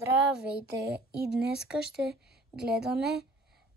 Здравейте! И днеска ще гледаме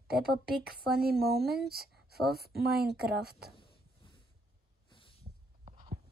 Peppa Pig Funny Moments в Майнкрафт.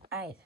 Айде.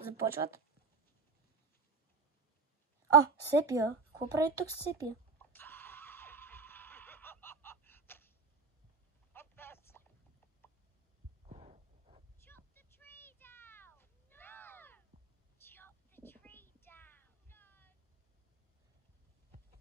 Започват. Сепия. Какво прави тук Сепия?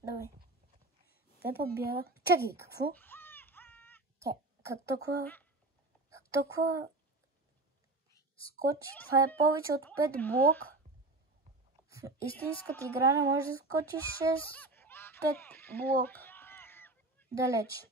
Давай. Пепа бяга. Чакай, какво? Как толкова скочи? Това е повече от 5 блока. В истинската игра не може да скочиш 6-5 блока далеч.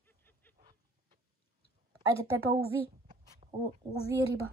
Айде, Пепа, лови риба.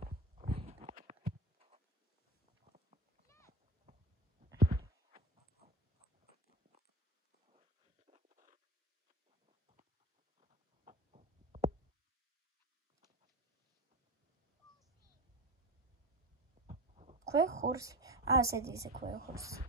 Кое е хорс? Сетих се, кое е хорс.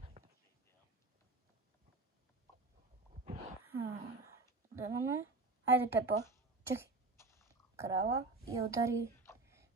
Гледаме. Айде, Пепа. Чакай. Крава и удари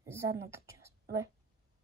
задната част. Добре.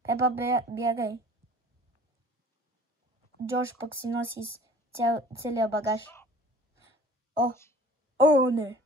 Пепа, бягай. Джордж пък си носи целия багаж. Не.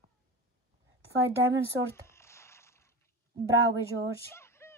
Това е Diamond Sword. Браво, бе, Джордж.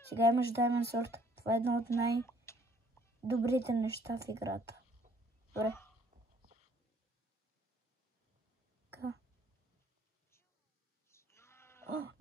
Сега имаш Diamond Sword. Това е едно от най-добрите неща в играта. Добре.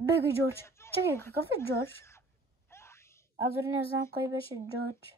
Бегай, Джордж. Чакай, какъв е Джордж? Аз дори не знам кой беше Джордж.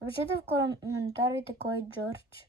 Напишете в коментарите кой е Джордж.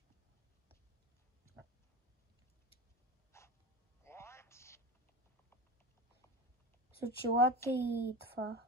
С очилата и това.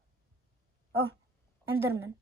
Ендермен.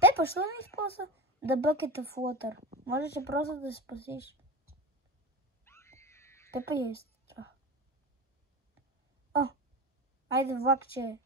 Пепа, що не използва The Bucket of Water? Можеше просто да се спасиш. Пепа е страх. Айде, влакче.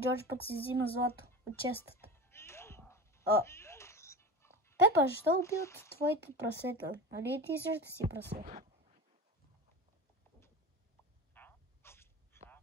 Джордж пък си взима злато от честата. Пепа, защо уби от твоите прасета? Нали ти също си прасе?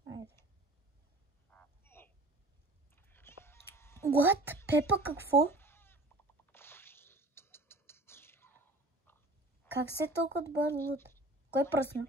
Айде. What? Пепа, какво? Как се толкова добър лут? Кой пръсна?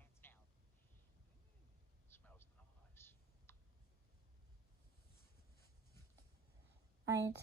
Айде.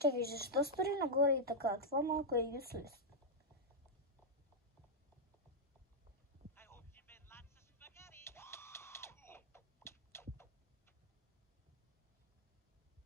Чакай, защо стори нагоре и така? Това малко е useless.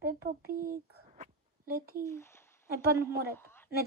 Пепа Пиг. Лети. Падна в морето. Не,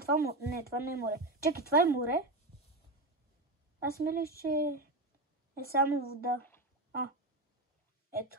това не е море. Чакай, това е море? Аз мислех, че е само вода. Ето.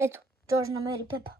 Ето, Джордж намери Пепа.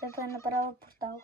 Пепа е направила портал.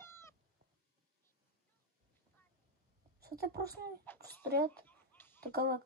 Що те просто не строят такова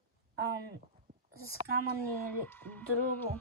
с камъни или друго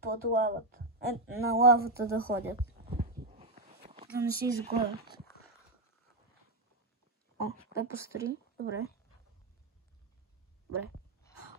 под лавата. На лавата да ходят. Да не се изгорят. Пепа строи. Добре.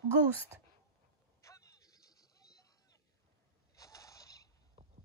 Гост.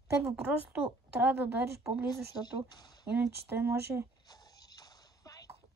Пепа, просто трябва да дойдеш по-близо, защото иначе той може...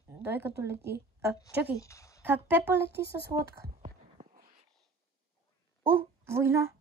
Дой като лети. Чакай. Как Пепа лети с лодка? Война.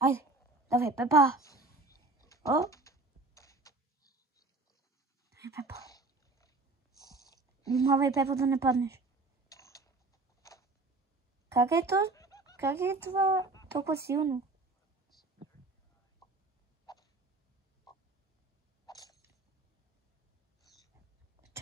Айде. Давай, Пепа. Давай, Пепа. Внимавай, Пепа, да не паднеш. Как е това толкова силно?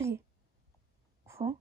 Чакай. Какво?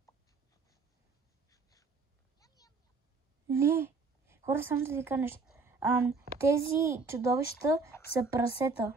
Не. Хора, само да ви кажа нещо. Тези чудовища са прасета.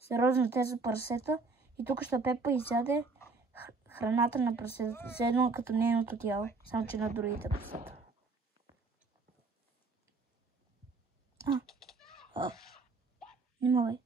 Сериозно, те са прасета. И тук ще Пепа изяде храната на прасетата. Все едно като нейното тяло. Само че на другите прасета. Внимавай.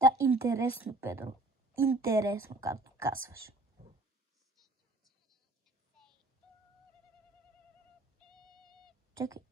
Да, интересно, Педро. Интересно, както казваш. Чакай.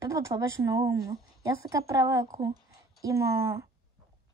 Пепа, това беше много умно. И аз така правя,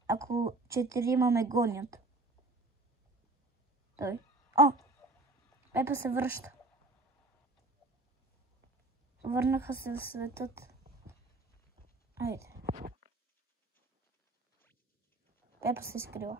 ако 4 ме гонят. Той. Пепа се връща. Върнаха се в светът. Айде. Пепа се изкрила.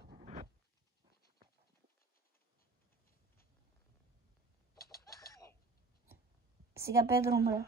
Сега Педро умря.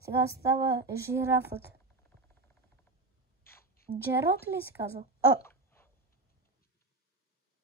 Сега става жирафът. Джерод ли си казал?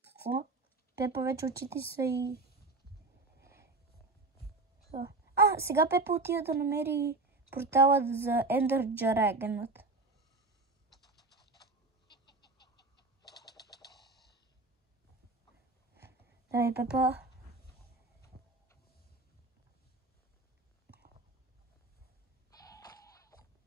Какво? Пепа вече очите са и... Сега Пепа отива да намери порталът за Ендър Драгонът. Давай, Пепа.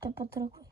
Пепа тръгвай.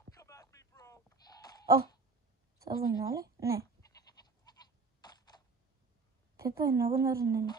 Са война ли? Не. Пепа е много наранена.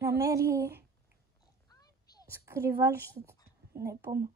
Намери скривалището. Не помня.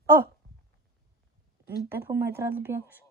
Пепа ме трябва да бягаш.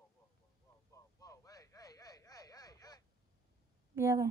Бягай.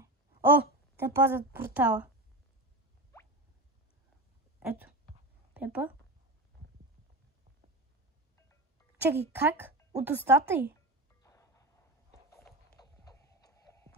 Те пазят портала. Ето. Пепа. Чакай, как? От устата й?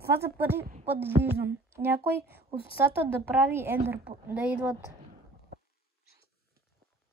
Това за първи път виждам. Някой от устата да прави ендър, да идват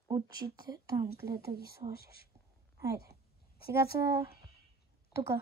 очите. Там, гледа да ги сложиш. Хайде. Сега са тука.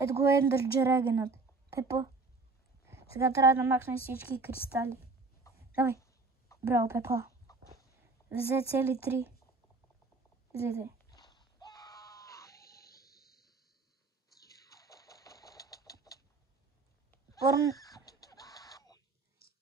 Ето го Ендър Драгонът. Пепа. Сега трябва да махнем всички кристали. Давай. Браво, Пепа. Взе цели 3. Излизай.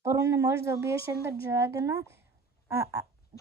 Първо не можеш да убиеш Ендър Драгона.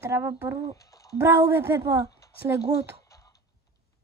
Трябва първо... Браво, бе, Пепа! С леглото.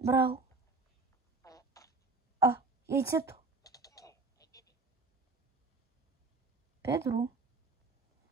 Браво. Яйцето. Педро?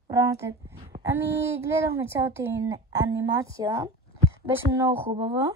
Браво на теб. Гледахме цялата анимация. Беше много хубава.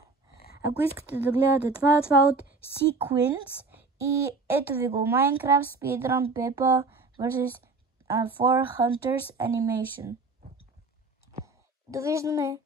Ако искате да гледате това от Sequence. И ето ви го. Minecraft Speedrun Peppa vs. 4 Hunters Animation. Довиждане!